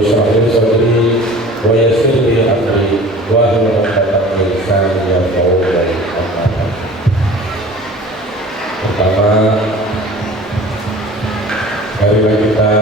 واشرح لي صدري ويسر لي أمري واحلل عقدة من لساني يفقهوا قولي. أما بعد. Pertama, marilah kita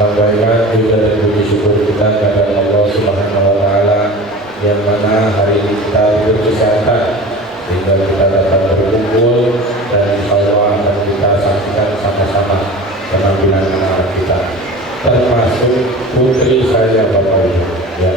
sampaikan puja dan puji syukur kita kepada Allah Subhanahu wa Ta'ala yang mana hari ini kita diberi kesehatan sehingga kita dapat berkumpul dan insyaallah akan kita saksikan sama-sama penampilan anak kita, termasuk putri saya Bapak Ibu. Ya.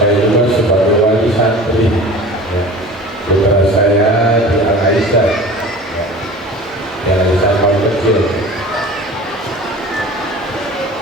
Saya juga sebagai wali santri. Ya. Saudara saya di Al-Aisyah, yang Aisyah mau kecil.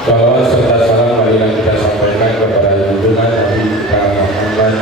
Salawat serta salam marilah kita sampaikan kepada junjungan Nabi kita Muhammad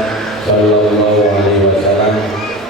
Sallallahu Alaihi Wasallam,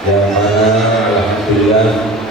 yang mana alhamdulillah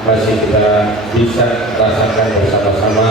masih kita bisa rasakan bersama-sama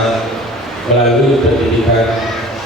melalui pendidikan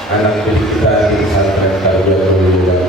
anak didik kita di pesantren Tarbiyatul Ulama.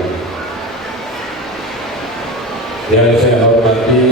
Yang saya hormati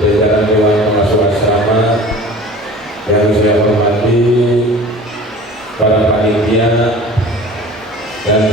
jajaran Dewan Pengasuh Asrama, yang saya hormati para panitia, dan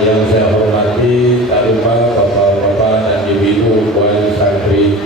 yang saya hormati tak lupa bapak-bapak dan ibu-ibu wali santri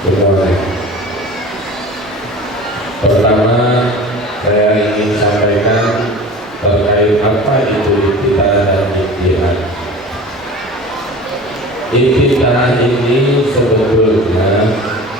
semuanya. Pertama, saya ingin sampaikan terkait apa itu iftitah dan iftihar. Iftitah ini sebetulnya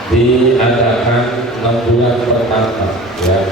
diadakan 6 bulan pertama, ya.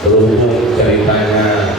Berhubung ceritanya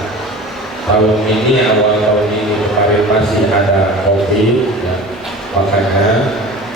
tahun ini, awal tahun ini kemarin masih ada COVID, ya. Makanya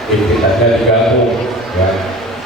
iftitahnya digabung, ya.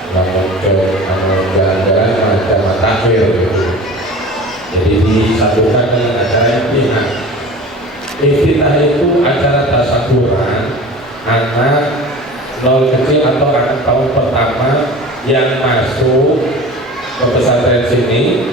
Namun jalan-jalan macam takhir, gitu. Jadi disatukan dengan acara iftitah. Iftitah itu acara tasyakuran anak nol kecil atau anak tahun pertama yang masuk ke pesantren sini,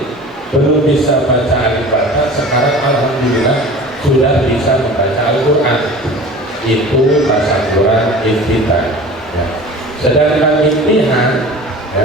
belum bisa baca Al-Fatihah, sekarang alhamdulillah sudah bisa membaca Al-Quran. Itu tasyakuran iftitah, ya. Sedangkan imtihan, ya,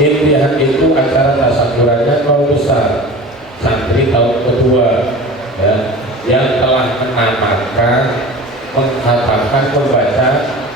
imtihan itu acara tasyakurannya kalau besar santri tahun kedua, ya, yang telah menamatkan, menghatamkan, membaca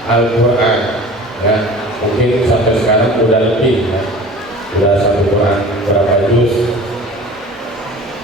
Al-Quran, ya. Mungkin sampai sekarang sudah lebih, ya. Sudah satu Quran berapa juz.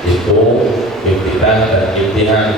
Itu iftitah dan imtihan.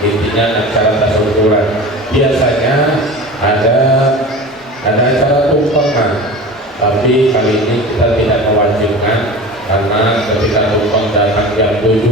Intinya acara tasyakuran. Biasanya ada acara tumpengan, tapi kali ini kita tidak mewajibkan, karena ketika tumpeng datang jam 7,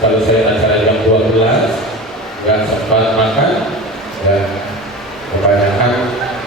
selesai acara jam 12, nggak sempat makan, ya, kebanyakan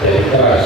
jadi keras.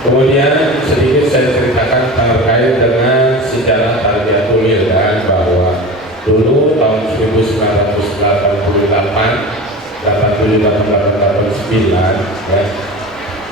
Kemudian sedikit saya ceritakan terkait dengan sejarah Tarbiyatul Ulama, bahwa dulu tahun 1988 ya,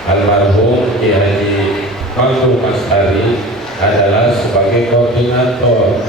almarhum Kiai Mangku Mastari adalah sebagai koordinator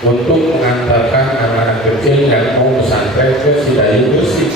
untuk mengantarkan anak kecil yang mau pesantren ke Sidayu Gresik,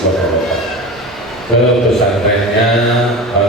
ke pesantrennya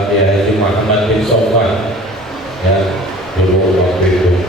Kiai Muhammad bin Sofwan, ya, dulu waktu itu.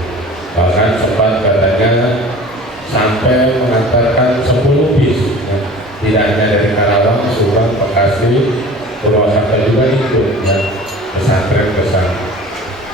Bahkan sempat katanya sampai mengantarkan 10 bis, ya. Tidak hanya dari Karawang, Subang, Bekasi, Purwakarta juga ikut, ya, pesantren ke sana.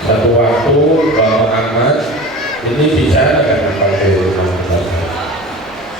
Satu waktu Bapak Ahmad ini bicara dengan Pak Kiai Muhammad.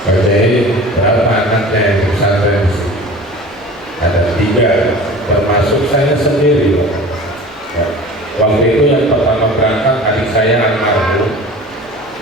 Pak Kiai, berapa anaknya yang pesantren? Ada 3, termasuk saya sendiri, ya. Waktu itu yang pertama berangkat adik saya almarhum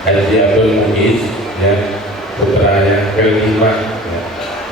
Haji Abdul Muiz, ya, putra yang ke-5, ya.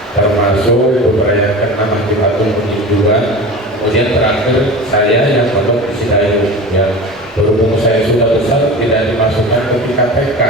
Termasuk putra yang ke-6 Haji Fatul Muiz juga. Kemudian terakhir saya yang pondok di Sidayu, ya. Berhubung saya sudah besar, tidak dimasukkan ke tingkat TK,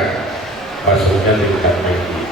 masuknya di tingkat MTI.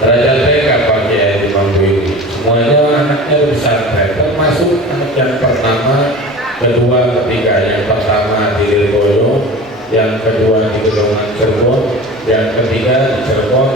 Derajat TK Pak Kiai di Mampu ini semuanya anaknya pesantren, termasuk anak yang pertama, kedua, ketiga. Yang pertama di Lirboyo, yang kedua di Gedongan Cirebon, yang ketiga di Cirebon,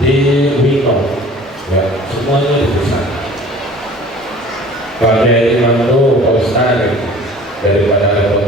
di Wino, ya, semuanya di pesantren. Pak Kiai Mampu Pak Ustaz daripada repot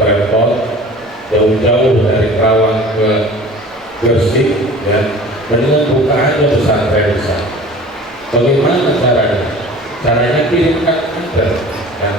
Gresik, ya, mendingan buka aja pesantren di sana. Bagaimana caranya? Caranya kirimkan kader, ya,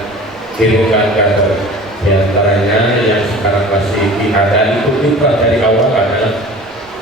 kirimkan kader. Di antaranya yang sekarang masih ada itu kita dari awal adalah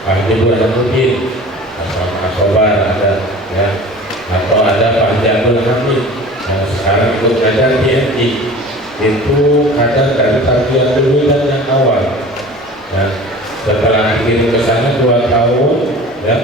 Haji Burhanuddin, Mas Sobar ada, ya, atau ada Pak Jabul Hamid. Nah, sekarang ikut ngajar di MI itu kader dari tarbiyah dulu dan yang awal. Ya, setelah dikirim ke sana 2 tahun, ya,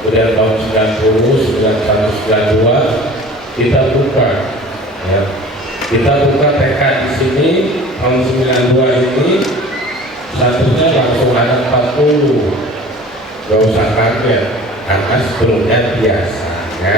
kemudian tahun 90, 91, 92 kita buka, ya, kita buka TK di sini tahun 92 ini satunya langsung ada 40, gak usah kaget karena sebelumnya biasanya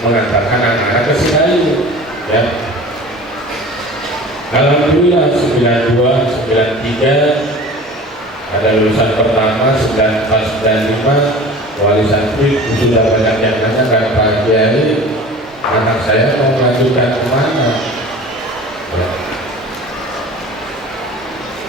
mengatakan anak-anak ke Sidayu, ya. Alhamdulillah 92, 93 ada lulusan pertama, 94, 95 wali santri sudah banyak yang nanya kan Pak Kiai, anak saya mau melanjutkan kemana? Ya.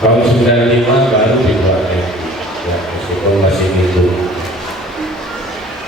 Tahun 95 baru dibuat MI, ya, meskipun masih gitu.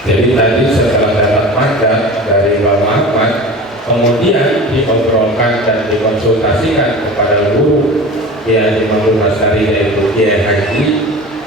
Jadi tadi setelah dapat mandat dari Pak Muhammad, kemudian diobrolkan dan dikonsultasikan kepada guru Kiai Imamul Masari yaitu Kiai Haji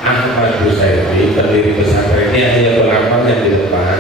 Ahmad Busairi, pendiri pesantren ini hanya berlambang yang di depan,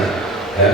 ya.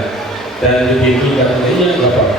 Dan dibimbing katanya Bapak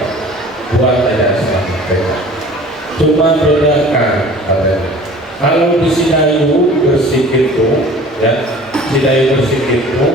buat ada pesantren. Cuma bedakan katanya. Kalau di Sidayu Gresik itu, ya, Sidayu Gresik itu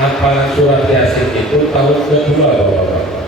hafalan surat Yasin itu tahun kedua Bapak-bapak.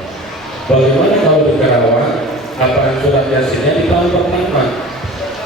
Bagaimana kalau di Karawang hafalan surat Yasinnya di tahun pertama?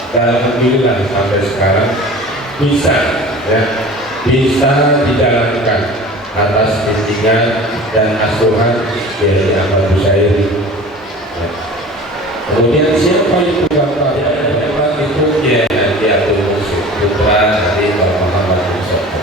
Alhamdulillah sampai sekarang bisa, ya, bisa dijalankan atas bimbingan dan asuhan dari Ahmad Busairi. Ya. Kemudian siapa itu Bapak? Ya, memang itu dia Abdul Musyid putra dari Bapak Muhammad Mustafa.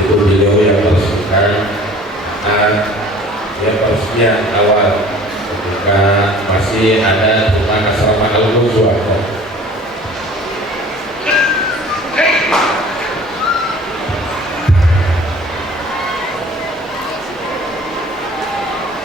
Itu beliau yang meresmikan ya peresmian awal ketika masih ada rumah asrama Al-Nuzwa.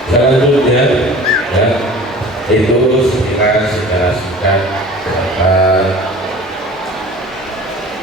Selanjutnya, ya, itu sekilas singkat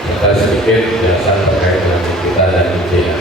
serta sedikit penjelasan terkait dengan kita dan ujian.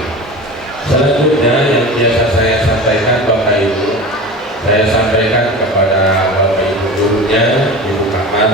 Selanjutnya yang biasa saya sampaikan Bapak Ibu, saya sampaikan kepada Bapak Ibu gurunya, Ibu Kamar,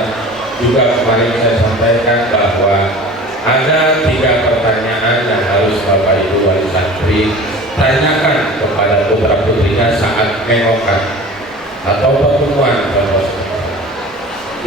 juga kemarin saya sampaikan bahwa ada 3 pertanyaan yang harus Bapak Ibu wali santri tanyakan kepada putra putrinya saat nengokan atau pertemuan.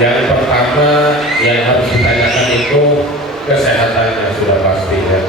Yang pertama yang harus ditanyakan itu kesehatannya sudah pasti, ya.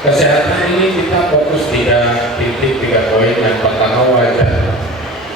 Kesehatan ini kita fokus 3 titik, 3 poin. Yang pertama wajah.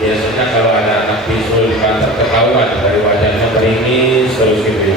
Biasanya kalau ada anak bisul di kantor ketahuan dari wajahnya beringis terus gitu,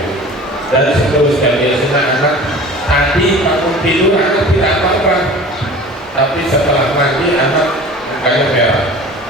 dan seterusnya. Biasanya anak tadi bangun tidur anak tidak apa-apa, tapi setelah mandi anak mukanya merah,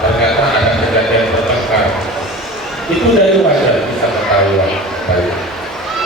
ternyata ada kejadian bertengkar. Itu dari wajah bisa ketahuan.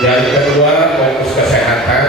Yang kedua fokus kesehatan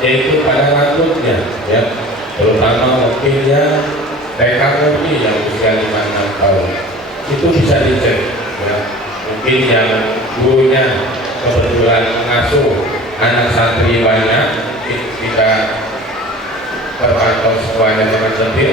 yaitu pada rambutnya, ya, terutama mungkin ya TK murni yang usia 5-6 tahun itu bisa dicek, ya. Mungkin yang gurunya kebetulan mengasuh anak santri banyak, kita terpantau semuanya dengan detail,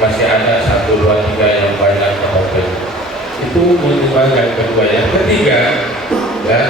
masih ada 1, 2, 3 yang banyak terhubung. Itu minimal yang kedua. Yang ketiga, ya,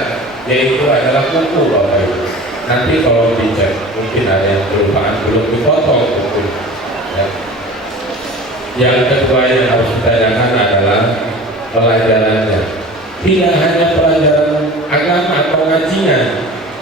yaitu adalah kuku Bapak Ibu. Nanti kalau dicek mungkin ada yang kelupaan belum dipotong kuku, ya. Yang kedua yang harus ditanyakan adalah pelajarannya. Tidak hanya pelajaran agama atau ngajinya,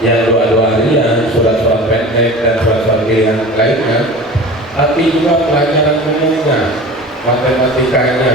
yang doa-doa harian, surat-surat pendek dan surat-surat pilihan lainnya, tapi juga pelajaran umumnya, matematikanya,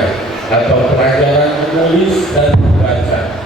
atau pelajaran menulis dan membaca.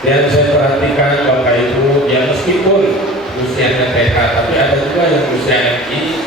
Yang saya perhatikan Bapak Ibu, ya meskipun usianya TK, tapi ada juga yang usia MI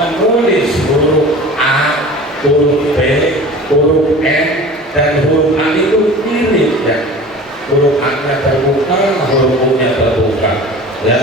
menulis huruf A, huruf B, huruf N, dan huruf A itu mirip, ya. Huruf A-nya terbuka, huruf U-nya terbuka, ya.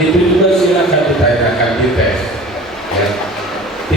Itu juga silakan ditanyakan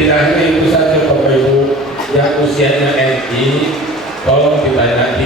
tidak hanya itu saja Bapak Ibu yang usianya NI, tolong ditanya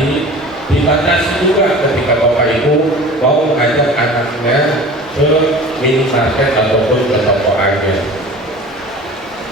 dibatasi juga ketika Bapak Ibu mau mengajak anaknya ke minimarket ataupun ke toko agen.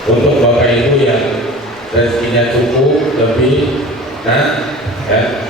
Untuk Bapak Ibu yang rezekinya cukup lebih, nah ya,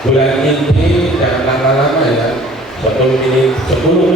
bulan ini jangan lama-lama ya, 10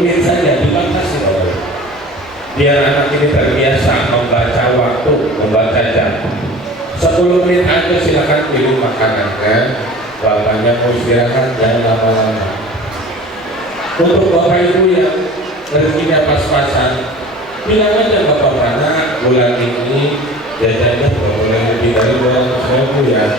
menit saja dibatasi Bapak Ibu. Biar anak ini terbiasa membaca waktu, membaca jam. 10 menit aja silakan pilih makanannya. Bapaknya mau istirahat, jangan lama-lama. Untuk Bapak Ibu yang rezekinya pas-pasan, bilang aja Bapak anak bulan ini jajannya boleh lebih dari 200.000 ya.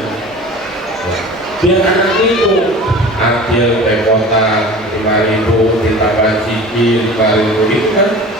Biar anak itu ambil pepotan 5.000 ditambah ciki 5.000 gitu kan.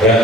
Ya,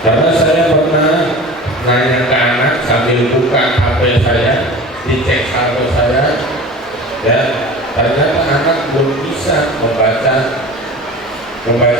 karena saya pernah nanya ke anak sambil buka HP saya, dicek saldo saya, ya ternyata anak belum bisa membaca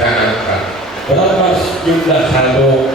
angka. Berapa jumlah saldo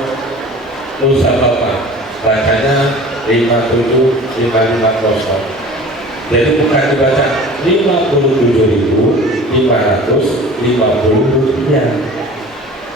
lusa Bapak? Bacanya 57.550. Jadi bukan dibaca 57.550 rupiah.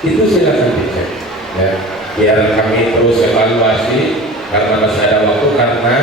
Itu silakan dicek ya, biar kami terus evaluasi karena masih ada waktu, karena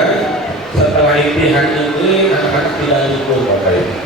setelah imtihan ini anak-anak tidak libur Bapak Ibu.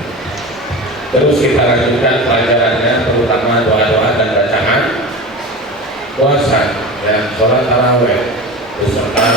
Terus kita lanjutkan pelajarannya, terutama doa-doa dan bacaan puasa ya, sholat taraweh beserta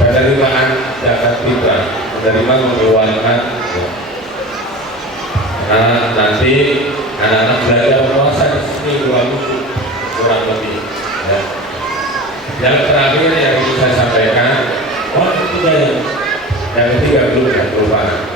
penerimaan zakat fitrah, menerima mengeluarkan ya. Nah, nanti anak-anak belajar puasa di sini 2 minggu kurang lebih. Ya. Yang terakhir yang ingin saya sampaikan, yang ketiga dulu ya, perubahan.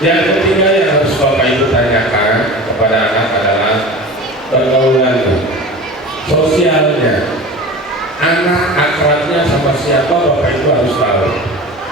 Yang ketiga yang harus Bapak Ibu tanyakan kepada anak adalah pergaulannya, sosialnya. Anak akrabnya sama siapa Bapak Ibu harus tahu.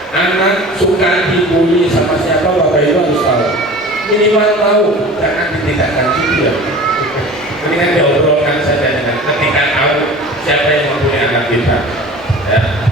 Anak suka dibully sama siapa Bapak Ibu harus tahu. Minimal tahu, jangan ditingkatkan juga. Mendingan diobrolkan saja dengan ketika tahu siapa yang membuli anak kita. Ya.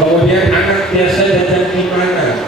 Kemudian anak biasa jajan di mana?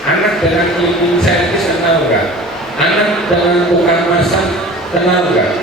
Anak dengan cleaning service kenal nggak? Anak dengan tukang masak kenal nggak?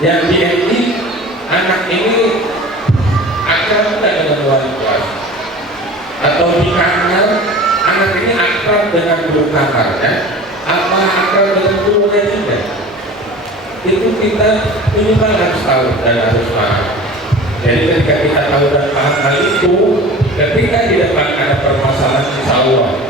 Yang di MI, anak ini akrab tidak dengan wanita? Atau di kamar, anak ini akrab dengan guru kamarnya? Apa akrab dengan gurunya juga? Itu kita minimal harus tahu dan harus paham. Jadi ketika kita tahu dan paham hal itu, ketika di depan ada permasalahan, insya Allah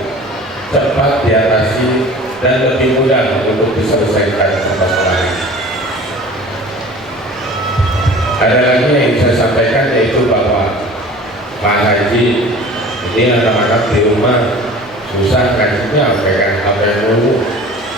cepat diatasi dan lebih mudah untuk diselesaikan permasalahan. Ada lagi yang saya sampaikan, yaitu bahwa Pak Haji ini anak-anak di rumah susah ngajinya, pegang HP dulu,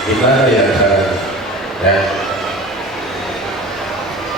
gimana ya caranya? Ya.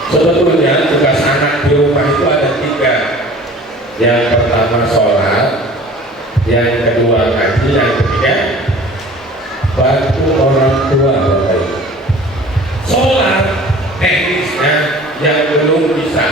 Sebetulnya tugas anak di rumah itu ada 3. Yang pertama sholat, yang kedua ngaji, yang ketiga bantu orang tua Bapak Ibu. Sholat teknisnya yang belum bisa,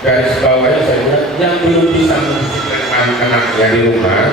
garis bawahnya saya bilang, yang belum bisa mendisiplinkan anaknya di rumah,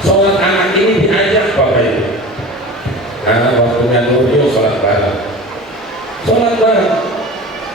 sholat anak ini diajak Bapak Ibu. Nah, waktunya dulu sholat bareng. Sholat bareng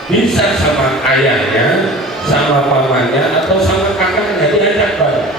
bisa sama ayahnya, sama pamannya, atau sama kakaknya, diajak bareng.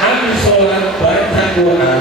Habis sholat baca doa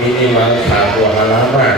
minimal 1 halaman.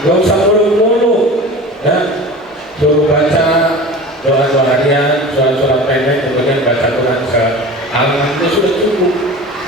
Gak usah mulu-mulu ya, suruh baca doa-doa harian, surat-surat pendek, kemudian baca Quran halaman itu sudah cukup.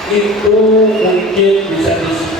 Itu mungkin bisa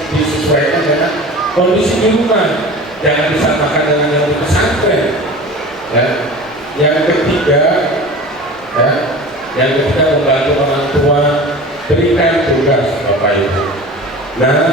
disesuaikan dengan kondisi di rumah. Jangan disamakan dengan yang di pesantren. Ya. Yang ketiga, ya, membantu orang tua, berikan tugas Bapak Ibu. Nah,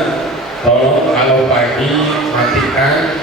tolong kalau pagi matikan,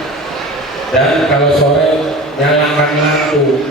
dan kalau sore nyalakan lampu.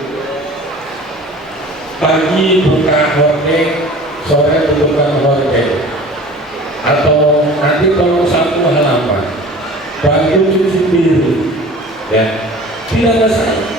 Pagi buka hordeng, sore buka hordeng. Atau nanti tolong 1 halaman, bantu cuci piring. Ya, tidak masalah.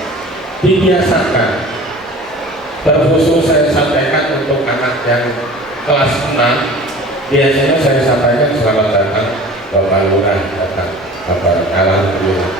kelas 6 biasanya saya sampaikan selamat datang Bapak Lurah, datang Bapak Alhamdulillah.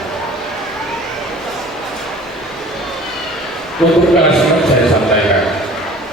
Untuk kelas 6 saya sampaikan,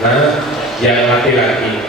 nah yang laki-laki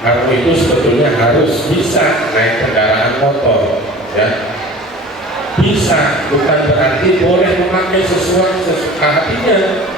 kamu itu sebetulnya harus bisa naik kendaraan motor, ya. Bisa, bukan berarti boleh memakai sesuatu sesuka hatinya.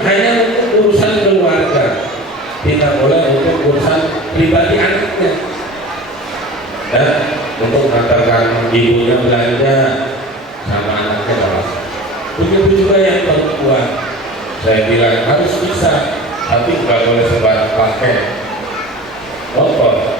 Hanya untuk urusan keluarga, tidak boleh untuk urusan pribadi anaknya. Dan untuk mengantarkan ibunya belanja sama anaknya balas. Begitu juga yang perempuan, saya bilang harus bisa, tapi nggak boleh sembarang pakai motor.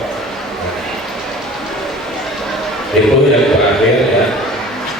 Itu yang terakhir ya,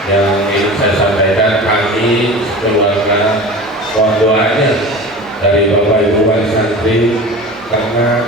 yang ingin saya sampaikan, kami keluarga mohon doanya dari Bapak Ibu Wali Santri karena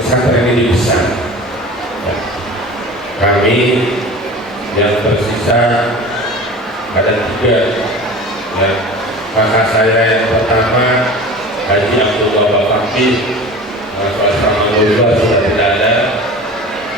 pesantren ini besar ya. Kami yang tersisa ada 3 ya. Kakak saya yang pertama Haji Abdullah Bakti, Mas sudah tidak ada.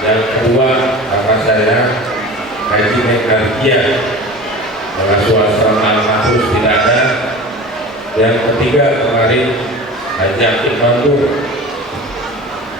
Yang kedua kakak saya Haji Mekardia, Asrama Al-Mahfuz tidak ada. Yang ketiga kemarin Haji Aktif Mandur,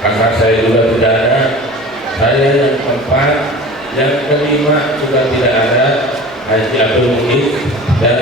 kakak saya juga tidak ada. Saya yang keempat, yang kelima juga tidak ada, Haji Abdul Muhid. Dan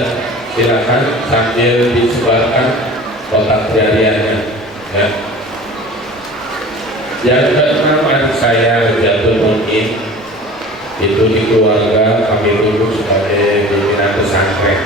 silakan sambil disebarkan kotak jariahnya ya. Yang keenam adik saya Abdul Muhid, itu di keluarga kami dulu sebagai pimpinan pesantren.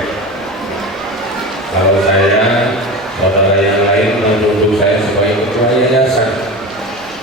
Kalau saya, saudara yang lain menuduh saya sebagai ketua yayasan.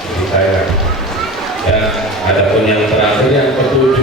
Jadi saya ya, adapun yang terakhir yang ke-7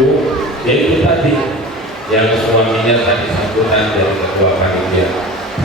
yaitu tadi yang suaminya tadi sambutan dari ketua panitia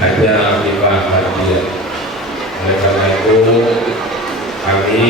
Haja Afifah Hadiah. Oleh karena itu kami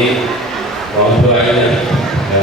mohon doanya ya,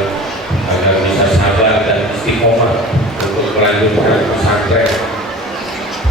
agar bisa sabar dan istiqomah untuk melanjutkan pesantren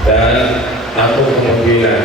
dan tampung kemungkinan.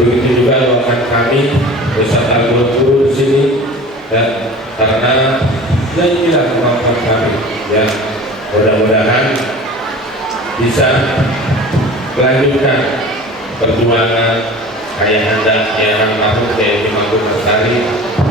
Begitu juga doakan kami beserta guru-guru di sini ya, karena ya inilah kemampuan kami ya, mudah-mudahan bisa melanjutkan perjuangan ayahanda yang almarhum Kiai Mangku Lestari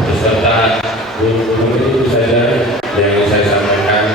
beserta guru-guru. Itu saja yang saya sampaikan.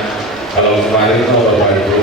Kalau kemarin Bapak Ibu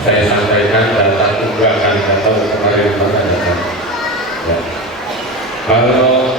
saya sampaikan data tunggakan atau kemarin mana data ya. Kalau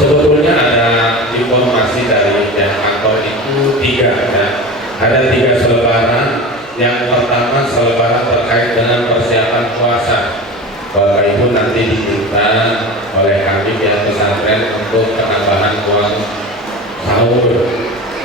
sebetulnya ada informasi dari yang kantor itu 3 ya. Ada 3 selebaran. Yang pertama selebaran terkait dengan persiapan puasa. Bapak Ibu nanti diminta oleh kami pihak pesantren untuk penambahan uang sahur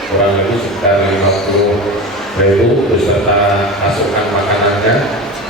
kurang lebih sekitar 50.000 beserta asupan makanannya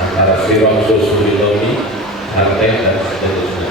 antara sirup, susu, indomie, sate dan seterusnya.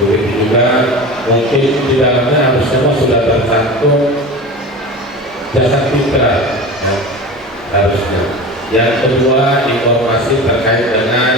Begitu juga mungkin di dalamnya harusnya sudah tercantum jasa fitrah ya, harusnya. Yang kedua informasi terkait dengan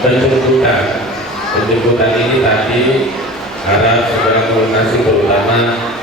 penjemputan. Penjemputan ini tadi harap segera melunasi, terutama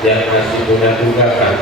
yang masih punya tunggakan.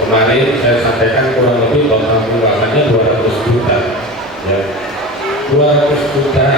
Kemarin saya sampaikan kurang lebih total tunggakannya 200 juta ya. 200 juta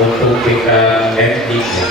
untuk tingkat MI ya.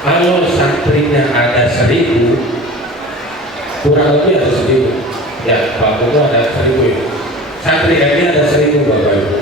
Kalau santrinya ada 1000, kurang lebih ada 1000 ya, Pak Putu ada 1000 ya. Santri MI ada 1000 Bapak Ibu.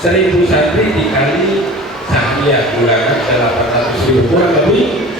1000 santri dikali sahiyah bulanan 800.000, kurang lebih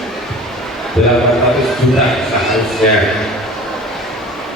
800 juta seharusnya.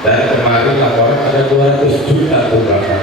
Dan kemarin laporan ada 200 juta tunggakan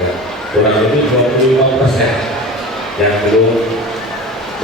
ya, kurang lebih 25% yang belum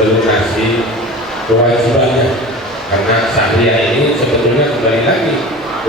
ngasih kewajibannya. Karena sahiyah ini sebetulnya kembali lagi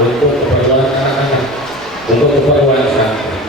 untuk keperluan anak-anak, untuk keperluan santri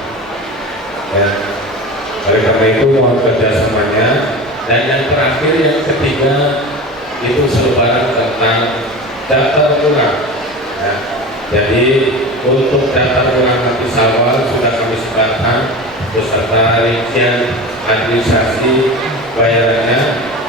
ya. Oleh karena itu mohon kerjasamanya. Dan yang terakhir yang ketiga itu selebaran tentang daftar ulang ya. Jadi untuk data ulang nanti Syawal sudah kami sebarkan beserta rincian administrasi bayarannya,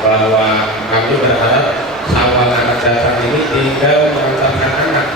bahwa kami berharap Syawal akan datang ini tinggal mengantarkan anak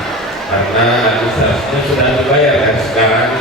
karena administrasinya sudah dibayar dan sekarang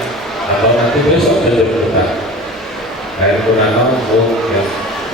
atau nanti besok dijemput. Saya pernah nongkrong ya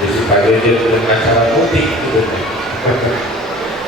isi pagi dengan cara putih gitu.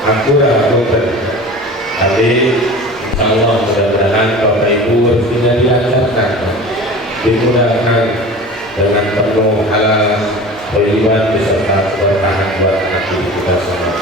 Aku dah tapi insya Allah mudah-mudahan Bapak Ibu rezekinya dilancarkan, dimudahkan dengan penuh halal thayyiban beserta keberkahan buat hati kita semua.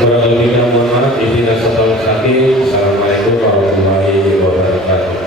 Kurang lebihnya mohon maaf. Assalamualaikum warahmatullahi wabarakatuh.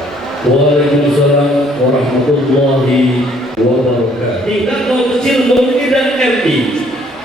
Waalaikumsalam warahmatullahi wabarakatuh. Tingkat nol kecil mungkin dan MI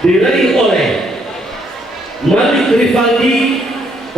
diraih oleh Malik Rifaldi,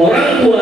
orang tua